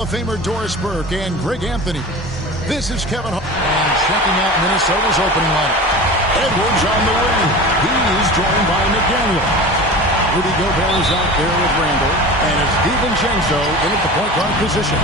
Hall of Famer Doris Burke and Greg Anthony. This is Kevin Hart. And checking out Minnesota's opening lineup. Edwards on the wing. He is joined by McDaniel. Rudy Gobert is out there with Randall. And it's DiVincenzo in at the point guard position.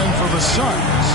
And for the Suns,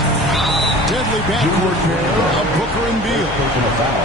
deadly backcourt pair of Booker and Beal.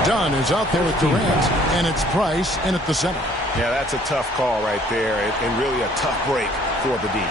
Dunn is out there with Durant. And it's Price in at the center. Yeah, that's a tough call right there. And really a tough break for the D.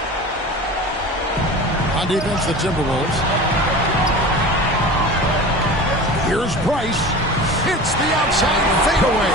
On defense, the Timberwolves. Here's Price. It's the outside fadeaway.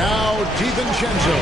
Now DiVincenzo.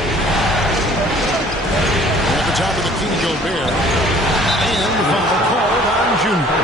At the top of the key, Gobert. And the foul called on Junior.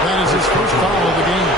That is his first foul of the game.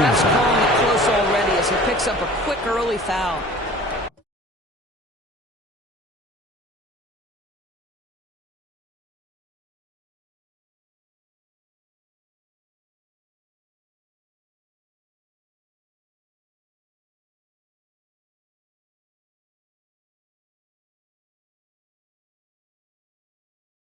Ref's calling it close already as he picks up a quick early foul.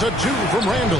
It's a 2 from Randall.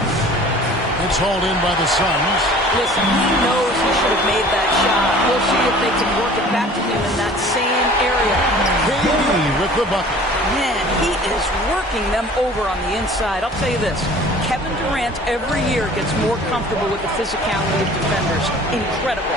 It's hauled in by the Suns. Listen, he knows he should have made that shot. We'll see if they can work it back to him in that same area. KD with the bucket. Man, he is working them over on the inside. I'll tell you this, Kevin Durant every year gets more comfortable with the physicality of defenders. Incredible.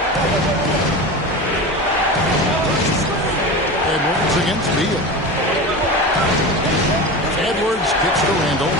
Edwards against Beal. Edwards kicks to Randall.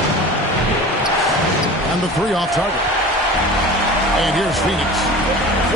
And the 3 off target. And here's Phoenix.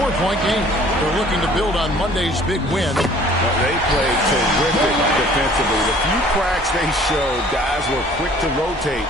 4-point game. They're looking to build on Monday's big win. Well, they played terrific defensively. The few cracks they showed, guys were quick to rotate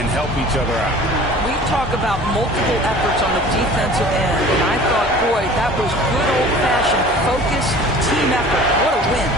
and help each other out. We talk about multiple efforts on the defensive end, and I thought, boy, that was good old-fashioned focus, team effort. What a win.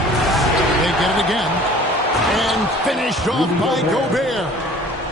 They get it again. And finished off by Gobert.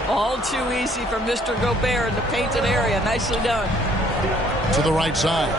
All too easy for Mr. Gobert in the painted area. Nicely done. To the right side.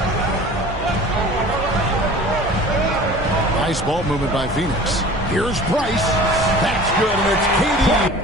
Nice ball movement by Phoenix. Here's Price. That's good, and it's KD.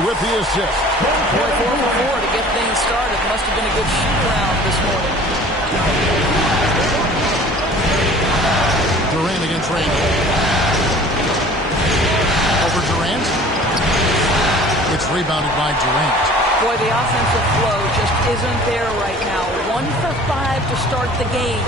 With the assist. Boy, 4 for 4 to get things started. Must have been a good shoot-around this morning. Durant against Randall. Over Durant. It's rebounded by Durant. Boy, the offensive flow just isn't there right now. 1 for 5 to start the game.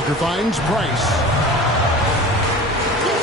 Booker finds Price.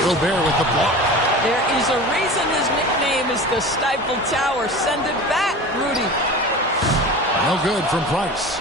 Gobert with the block. There is a reason his nickname is the Stifle Tower. Send it back, Rudy. No good from Price.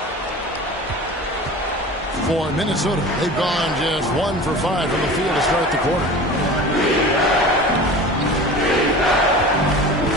For Minnesota, they've gone just 1 for 5 from the field to start the quarter.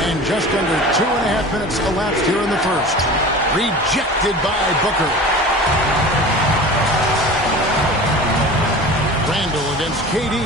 And just under 2.5 minutes elapsed here in the first. Rejected by Booker. Randall against KD.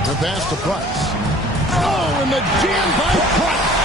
The pass to Price. Oh, and the jam by Price.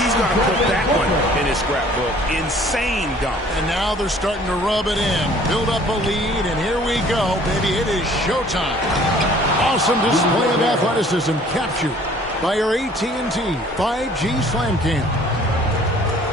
He's going to put that one in his scrapbook. Insane dunk. And now they're starting to rub it in. Build up a lead, and here we go, baby. It is showtime. Awesome display of athleticism captured by our AT&T 5G Slam Cam.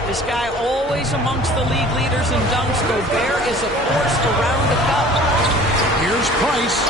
This guy always amongst the league leaders in dunks. Gobert is a force around the cup. Here's Price.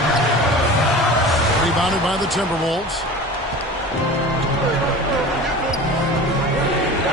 Rebounded by the Timberwolves.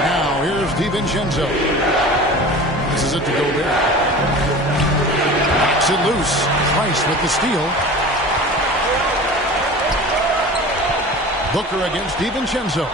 Now here's DiVincenzo. This is it to Gobert. Knocks it loose. Price with the steal. Booker against DiVincenzo.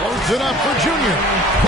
Floats it up for Junior.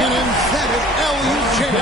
An emphatic alley-oop jam.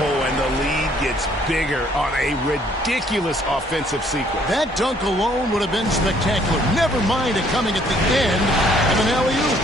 Oh, and the lead gets bigger on a ridiculous offensive sequence. That dunk alone would have been spectacular. Never mind it coming at the end of an alley-oop.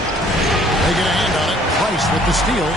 They get a hand on it. Price with the steal.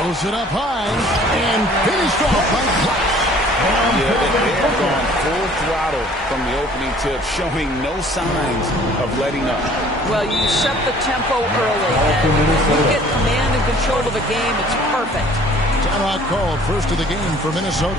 Throws it up high and finished off by Price. Yeah, they have gone full throttle from the opening tip, showing no signs of letting up. Well, you set the tempo early, and when you get command and control of the game, it's perfect. Timeout called, first of the game for Minnesota.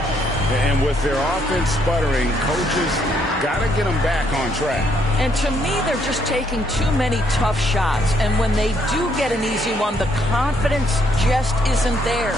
And with their offense sputtering, coaches got to get them back on track. And to me, they're just taking too many tough shots. And when they do get an easy one, the confidence just isn't there.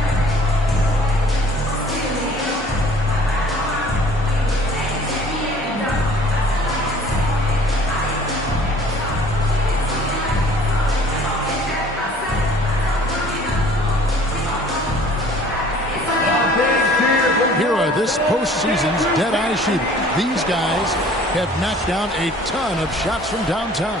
Here are this postseason's dead-eye shooters. These guys have knocked down a ton of shots from downtown.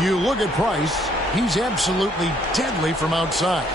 You look at Price, He's absolutely deadly from outside.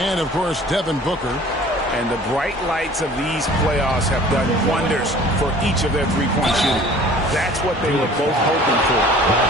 And, of course, Devin Booker. And the bright lights of these playoffs have done wonders for each of their three-point shooting. That's what they were both hoping for.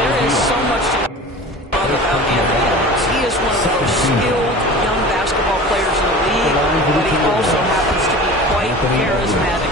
There is so much to love about Anthony Edwards. He is one of the most skilled young basketball players in the league, but he also happens to be quite charismatic.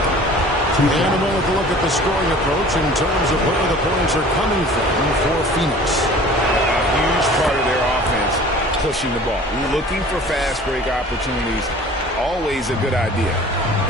And a moment to look at the scoring approach in terms of where the points are coming from for Phoenix. A huge part of their offense, pushing the ball, looking for fast break opportunities. Always a good idea.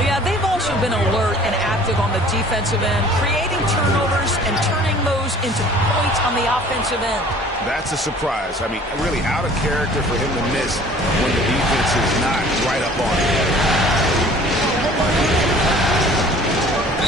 Yeah, they've also been alert and active on the defensive end, creating turnovers and turning those into points on the offensive end. That's a surprise. I mean, really out of character for him to miss when the defense is not right up on him.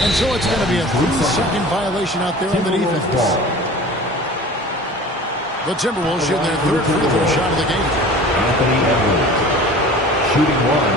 And so it's going to be a 3-second violation out there on the defense. The Timberwolves shooting their third free throw shot of the game. Anthony Edwards, shooting one.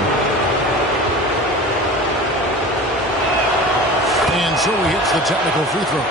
And so he hits the technical free throw.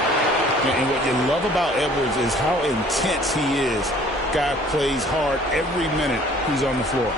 And what you love about Edwards is how intense he is. Guy plays hard every minute he's on the floor.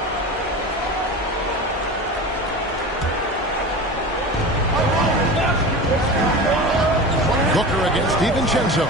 Booker against DiVincenzo.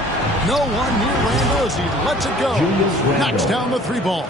No one near Randle as he lets it go. Knocks down the three ball.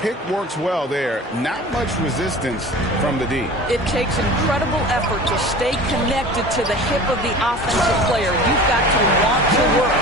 Pick works well there. Not much resistance from the D. It takes incredible effort to stay connected to the hip of the offensive player. You've got to want to work.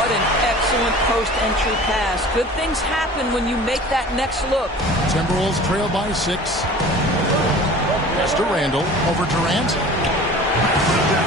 What an excellent post-entry pass. Good things happen when you make that next look. Timberwolves trail by 6. Pass to Randle. Over Durant.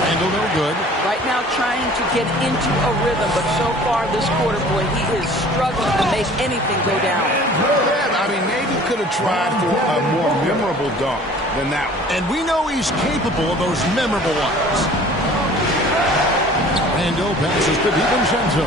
Randle no good. Right now trying to get into a rhythm, but so far this quarter, boy, he is struggling to make anything go down. Yeah, I mean, maybe could have tried for a more memorable dunk than that one. And we know he's capable of those memorable ones. Randle passes to DiVincenzo.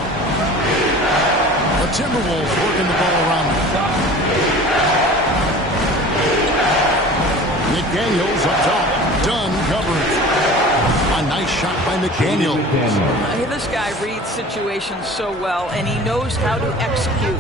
The Timberwolves working the ball around him. McDaniels up top. Dunn covering. A nice shot by McDaniel. This guy reads situations so well, and he knows how to execute.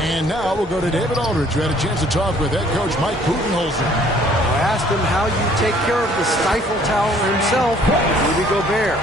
And now we'll go to David Aldridge, who had a chance to talk with head coach Mike Budenholzer. I asked him how you take care of the stifle towel himself, Rudy Gobert.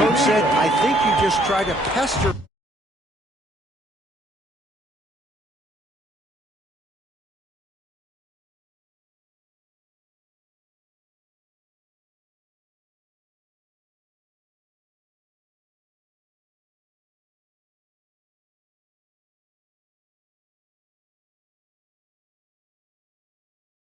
Coach said, I think you just try to pester.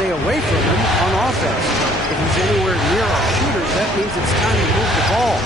Stay away from him on offense. If he's anywhere near our shooters, that means it's time to move the ball.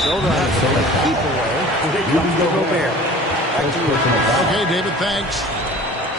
So they'll have to keep away. Here they come to Gobert. Back to you. Okay, David, thanks.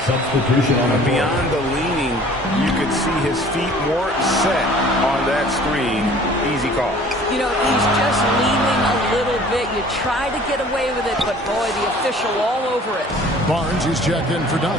Substitution on the Beyond the leaning, you could see his feet more set on that screen. Easy call. You know, he's just leaning a little bit. You try to get away with it, but boy, the official all over it. Barnes is checked in for Dunn.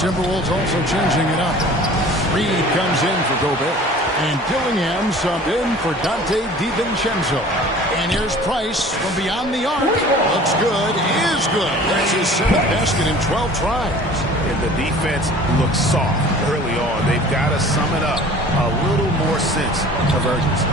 Timberwolves also changing it up. Reed comes in for Gobert. And Dillingham subbed in for Dante DiVincenzo. And here's Price from beyond the arc. Looks good, is good. That's his 7th basket in 12 tries. And the defense looks soft early on. They've got to sum it up. A little more sense of urgency.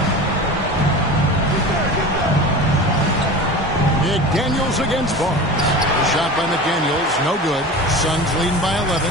McDaniels against Barnes. The shot by McDaniels, no good. Suns leading by 11.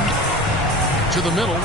To the middle.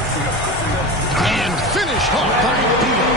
And finished off by Beal.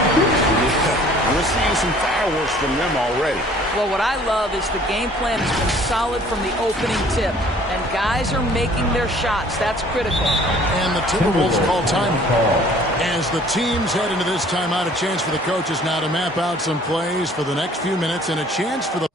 We're seeing some fireworks from them already. Well, what I love is the game plan has been solid from the opening tip, and guys are making their shots. That's critical. And the Timberwolves call timeout. As the teams head into this timeout, a chance for the coaches now to map out some plays for the next few minutes and a chance for the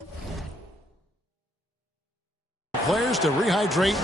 players to rehydrate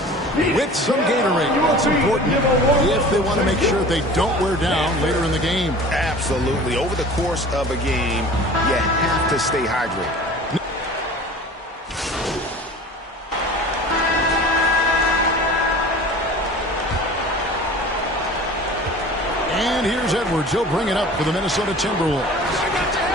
with some Gatorade. That's important if they want to make sure they don't wear down later in the game. Absolutely. Over the course of a game, you have to stay hydrated. And here's Edwards. He'll bring it up for the Minnesota Timberwolves.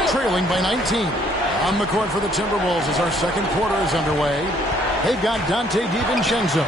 Trailing by 19. On the court for the Timberwolves as our second quarter is underway. They've got Dante DiVincenzo.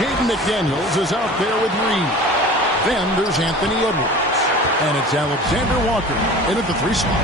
Jaden McDaniels is out there with Reed. Then there's Anthony Edwards. And it's Alexander Walker in at the 3 spot.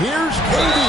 Here's KD.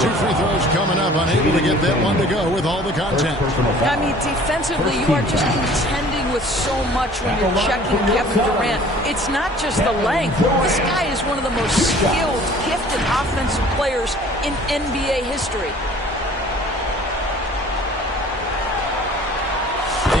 2 free throws coming up. Unable to get that one to go with all the contact. I mean, defensively, you are just contending with so much when you're checking Kevin Durant. It's not just the length. This guy is one of the most skilled, gifted offensive players in NBA history.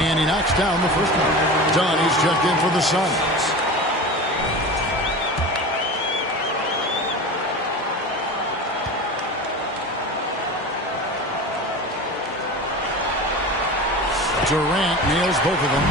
And he knocks down the first one. Donnie's checked in for the Suns. Durant nails both of them.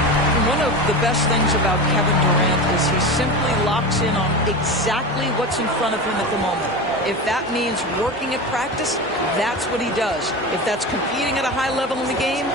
One of the best things about Kevin Durant is he simply locks in on exactly what's in front of him at the moment. If that means working at practice, that's what he does. If that's competing at a high level in the game,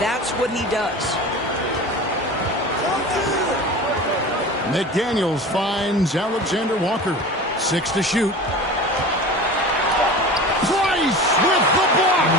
that's what he does. McDaniels finds Alexander Walker. 6 to shoot. Price with the block.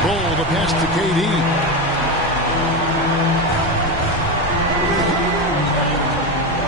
Bull the pass to KD.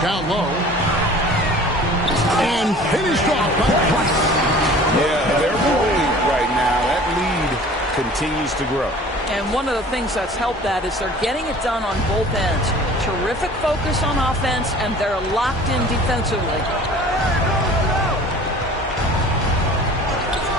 Down low. And finished off by Price. Yeah, they're rolling right now. That lead continues to grow. And one of the things that's helped that is they're getting it done on both ends. Terrific focus on offense, and they're locked in defensively.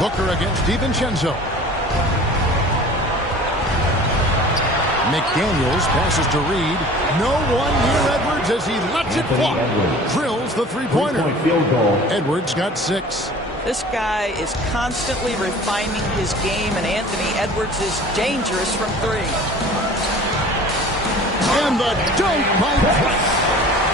Booker against DiVincenzo. McDaniels passes to Reed. No one near Edwards as he lets it fly. Drills the three-pointer. Edwards got 6. This guy is constantly refining his game, and Anthony Edwards is dangerous from 3. And the dunk by Price.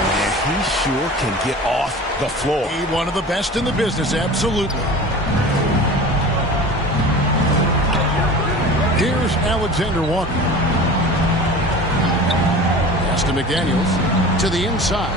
And he sure can get off the floor. One of the best in the business, absolutely. Here's Alexander Walker. Pass to McDaniels. To the inside.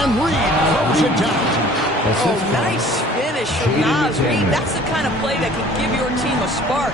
And Reed throws it down. Oh, nice finish from Naz Reid. That's the kind of play that can give your team a spark.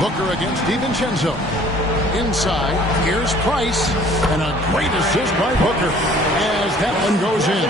Booker against DiVincenzo. Inside, here's Price. And a great assist by Booker as that one goes in.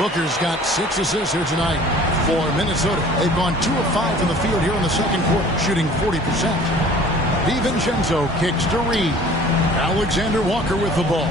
Booker's got 6 assists here tonight for Minnesota. They've gone 2 of 5 from the field here in the second quarter, shooting 40%. DiVincenzo kicks to Reed. Alexander Walker with the ball.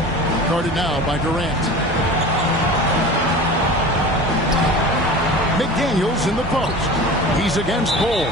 Guarded now by Durant. McDaniels in the post. He's against Bull.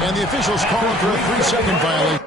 And the officials call him for a 3-second violation.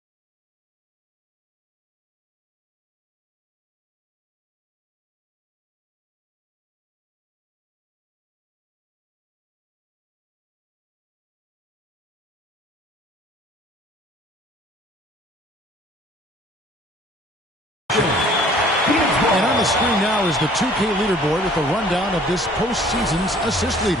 And on the screen now is the 2K leaderboard with the rundown of this postseason's assist leaders.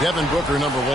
Devin Booker, number 1.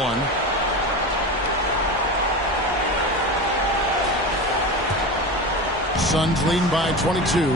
Suns leading by 22.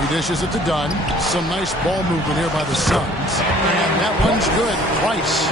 He dishes it to Dunn. Some nice ball movement here by the Suns. And that one's good. Price.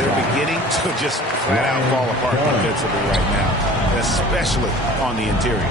They're beginning to just flat out fall apart defensively right now, especially on the interior.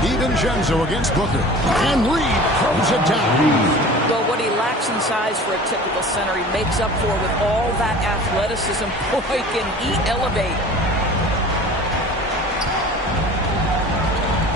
DiVincenzo against Booker. And Reed throws it down. Well, what he lacks in size for a typical center, he makes up for with all that athleticism. Boy, can he elevate.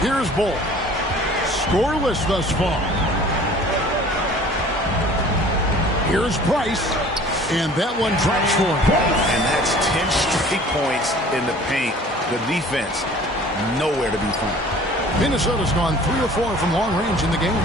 Here's Bull. Scoreless thus far. Here's Price. And that one drops for him. And that's 10 straight points in the paint. The defense, nowhere to be found. Minnesota's gone 3 or 4 from long range in the game.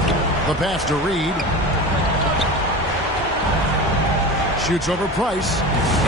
The pass to Reed. Shoots over Price.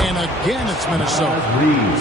And again, it's Minnesota.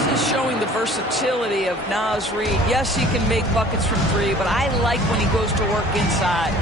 This is showing the versatility of Naz Reid. Yes, he can make buckets from 3, but I like when he goes to work inside.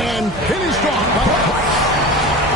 And finished off by Price.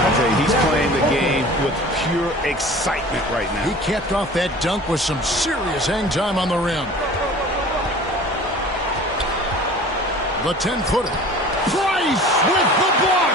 I'll tell you, he's playing the game with pure excitement right now. He capped off that dunk with some serious hang time on the rim. The 10-footer. Price with the block.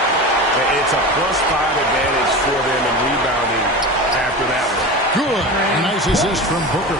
It's a +5 advantage for them in rebounding after that one. Good. Nice assist from Booker.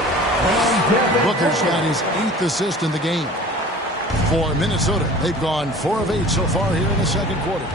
Booker's got his 8th assist in the game. For Minnesota, they've gone 4 of 8 so far here in the second quarter.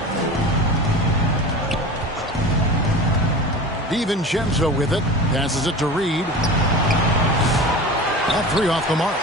DiVincenzo with it. Passes it to Reed. That 3 off the mark.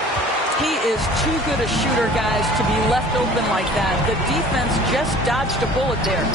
He is too good a shooter, guys, to be left open like that. The defense just dodged a bullet there.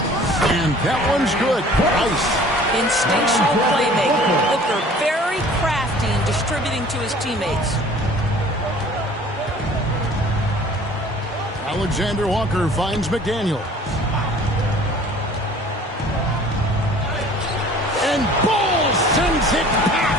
And that one's good. Price. Instinctual playmaking. Booker very crafty in distributing to his teammates. Alexander Walker finds McDaniel. And Bull sends it back.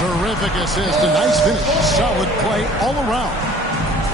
Terrific assist. A nice finish. Solid play all around.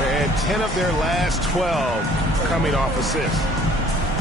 And 10 of their last 12 coming off assists.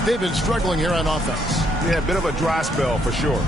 They've been struggling here on offense. Yeah, a bit of a dry spell for sure.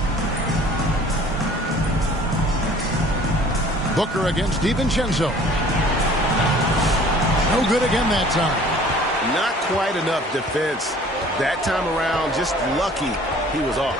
Booker against DiVincenzo. No good again that time. Not quite enough defense. That time around, just lucky he was off.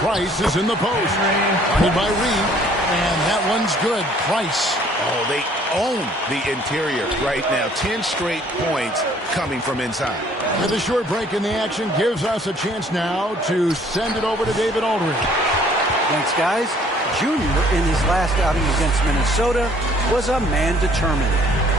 Price is in the post. Guarded by Reed. And that one's good. Price. Oh, they own the interior right now. 10 straight points coming from inside. With a short break in the action gives us a chance now to send it over to David Aldridge. Thanks, guys. Junior, in his last outing against Minnesota, was a man determined.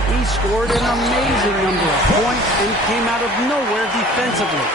He scored an amazing number of points and came out of nowhere defensively,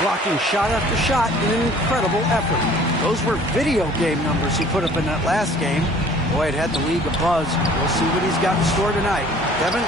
blocking shot after shot in an incredible effort. Those were video game numbers he put up in that last game. Boy, it had the league abuzz. We'll see what he's got in store tonight. Devin?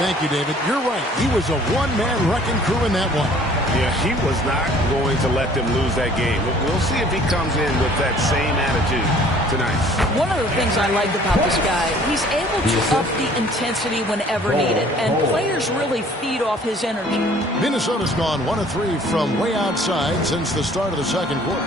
Thank you, David. You're right. He was a one-man wrecking crew in that one. Yeah, he was not going to let them lose that game. We'll see if he comes in with that same attitude tonight. One of the things I like about this guy, he's able to up the intensity whenever needed, and players really feed off his energy. Minnesota's gone 1 of 3 from way outside since the start of the second quarter.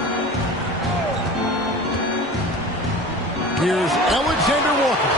Here's Alexander Walker.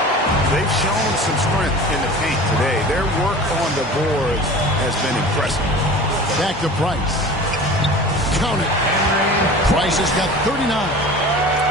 They've shown some strength in the paint today. Their work on the boards has been impressive. Back to Price. Count it. Price has got 39.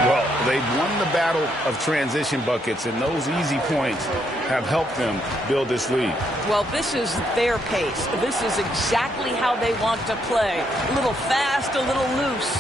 Well, they've won the battle of transition buckets, and those easy points have helped them build this lead. Well, this is their pace. This is exactly how they want to play. A little fast, a little loose.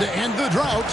To end the drought.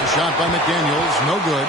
A shot by McDaniels, no good.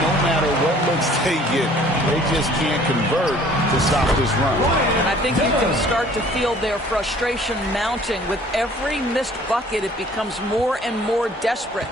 No matter what looks they get, they just can't convert to stop this run. And I think you can start to feel their frustration mounting. With every missed bucket, it becomes more and more desperate.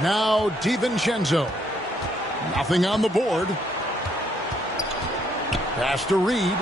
Now DiVincenzo. Nothing on the board. Pass to Reed.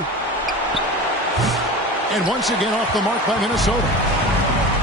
And once again off the mark by Minnesota.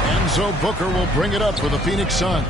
And So Booker will bring it up for the Phoenix Suns.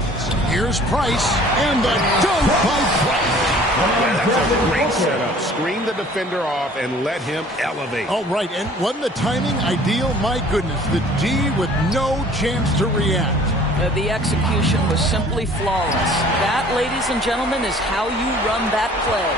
Here's Price, and the dunk by Price. Yeah, that's a great setup. Screen the defender off and let him elevate. All right, and wasn't the timing ideal? My goodness, the D with no chance to react. The execution was simply flawless. That, ladies and gentlemen, is how you run that play.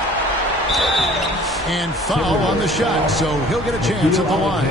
And foul on the shot, so he'll get a chance at the line.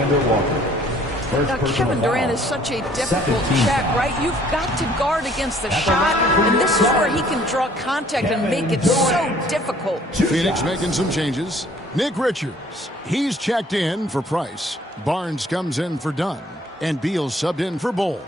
Now, Kevin Durant is such a difficult check, right? You've got to guard against the shot, and this is where he can draw contact and make it so difficult. Phoenix making some changes. Nick Richards, he's checked in for Price. Barnes comes in for Dunn, and Beal subbed in for Bowl.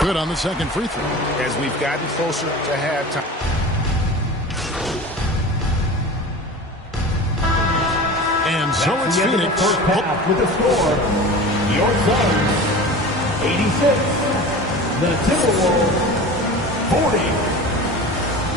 Good on the second free throw. As we've gotten closer to halftime. And so it's Phoenix. First half with the score, your Suns 86, the Timberwolves 40.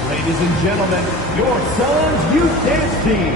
Ladies and gentlemen, your Suns youth dance team.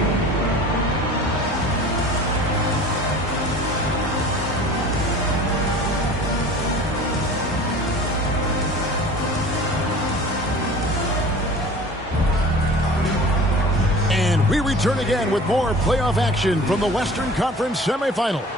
We return again with more playoff action from the Western Conference semifinals.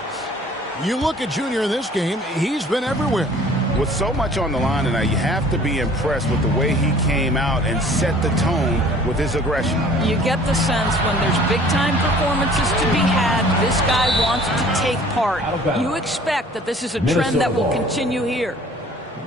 You look at Junior in this game, he's been everywhere. With so much on the line tonight, you have to be impressed with the way he came out and set the tone with his aggression. You get the sense when there's big-time performances to be had, this guy wants to take part. You expect that this is a trend that will continue here.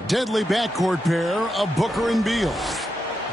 Deadly backcourt pair of Booker and Beal.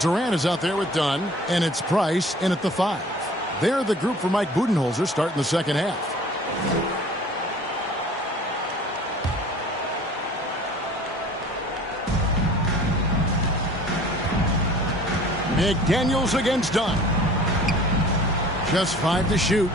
Durant is out there with Dunn, and it's Price in at the 5. They're the group for Mike Budenholzer starting the second half. McDaniels against Dunn. Just 5 to shoot.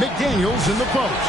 McDaniels in the post.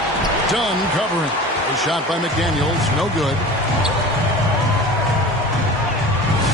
Dunn covering. A shot by McDaniels, no good.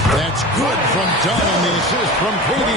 That's good from Dunn on the assist from KD.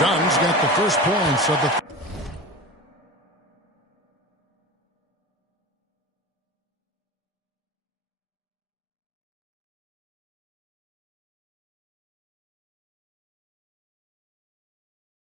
Dunn's got the first points of the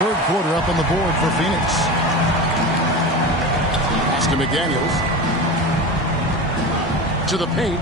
third quarter up on the board for Phoenix. Pass to McDaniels. To the paint.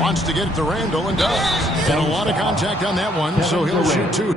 Wants to get it to Randall and does. And a lot of contact on that one, so he'll shoot 2.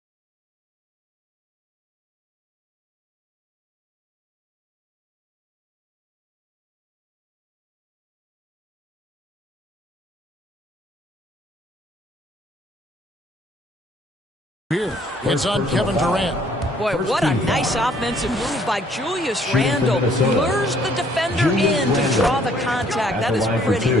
It's on Kevin Durant. Boy, what a nice offensive move by Julius Randle. Lures the defender in to draw the contact. That is pretty.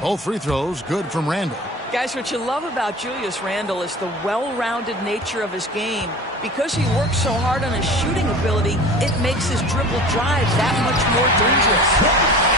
Both free throws good from Randle. Guys, what you love about Julius Randle is the well-rounded nature of his game. Because he works so hard on his shooting ability, it makes his dribble drive that much more dangerous.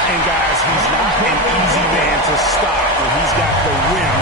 And guys, he's not an easy man to stop when he's got the rim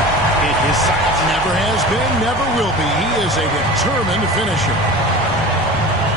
in his sights. Never has been, never will be. He is a determined finisher.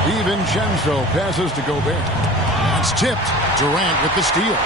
DiVincenzo passes to Gobert. It's tipped. Durant with the steal.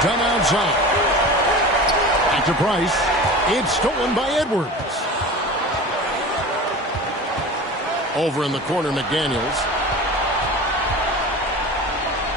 Done outside. Back to Price. It's stolen by Edwards. Over in the corner, McDaniels.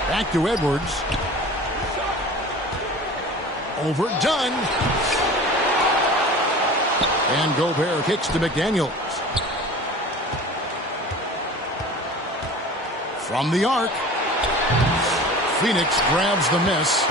Back to Edwards. Overdone. And Gobert kicks to McDaniels. From the arc. Phoenix grabs the miss.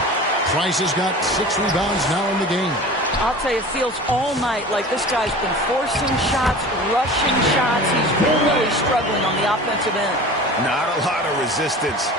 Price has got 6 rebounds now in the game. I'll tell you, it feels all night like this guy's been forcing shots, rushing shots. He's really struggling on the offensive end. Not a lot of resistance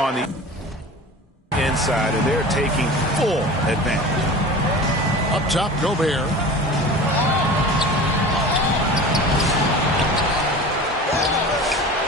on the inside, and they're taking full advantage. Up top, Gobert.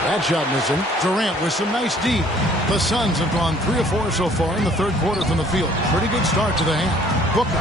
That shot missing. Durant with some nice deep. The Suns have gone 3 of 4 so far in the third quarter from the field. Pretty good start to the hand. Booker.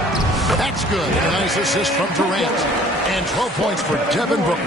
That's good. A nice assist from Durant. And 12 points for Devin Booker.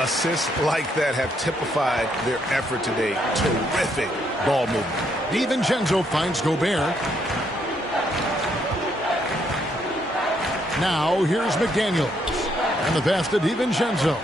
Assists like that have typified their effort today. Terrific ball movement. DiVincenzo finds Gobert. Now here's McDaniels. And the pass to DiVincenzo.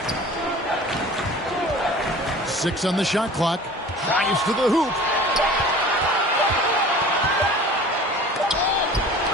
6 on the shot clock. Drives to the hoop.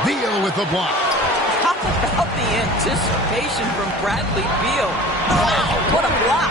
Beal with the block. How about the anticipation from Bradley Beal? Wow, what a block.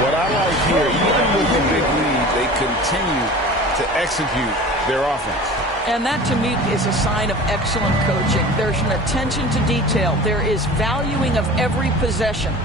What I like here, even with the big lead, they continue to execute their offense. And that, to me, is a sign of excellent coaching. There's an attention to detail. There is valuing of every possession.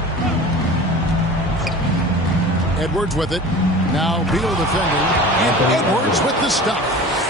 Edwards with it. Now Beal defending. And Edwards with the stuff.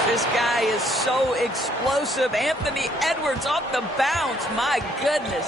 This guy is so explosive. Anthony Edwards off the bounce. My goodness.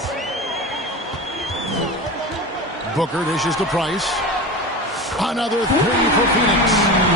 Booker dishes to Price. Another 3 for Phoenix.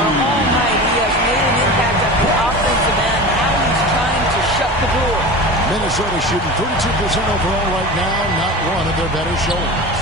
All night he has made an impact at the offensive end. Now he's trying to shut the door. Minnesota shooting 32% overall right now. Not one of their better showings.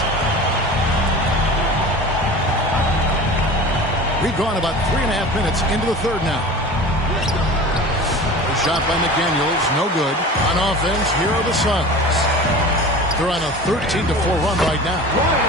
We've gone about 3.5 minutes into the third now. A shot by McDaniels, no good. On offense, here are the Suns. They're on a 13-4 run right now.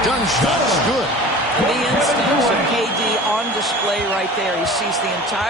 Done shot is good. The instincts of KD on display right there. He sees the entire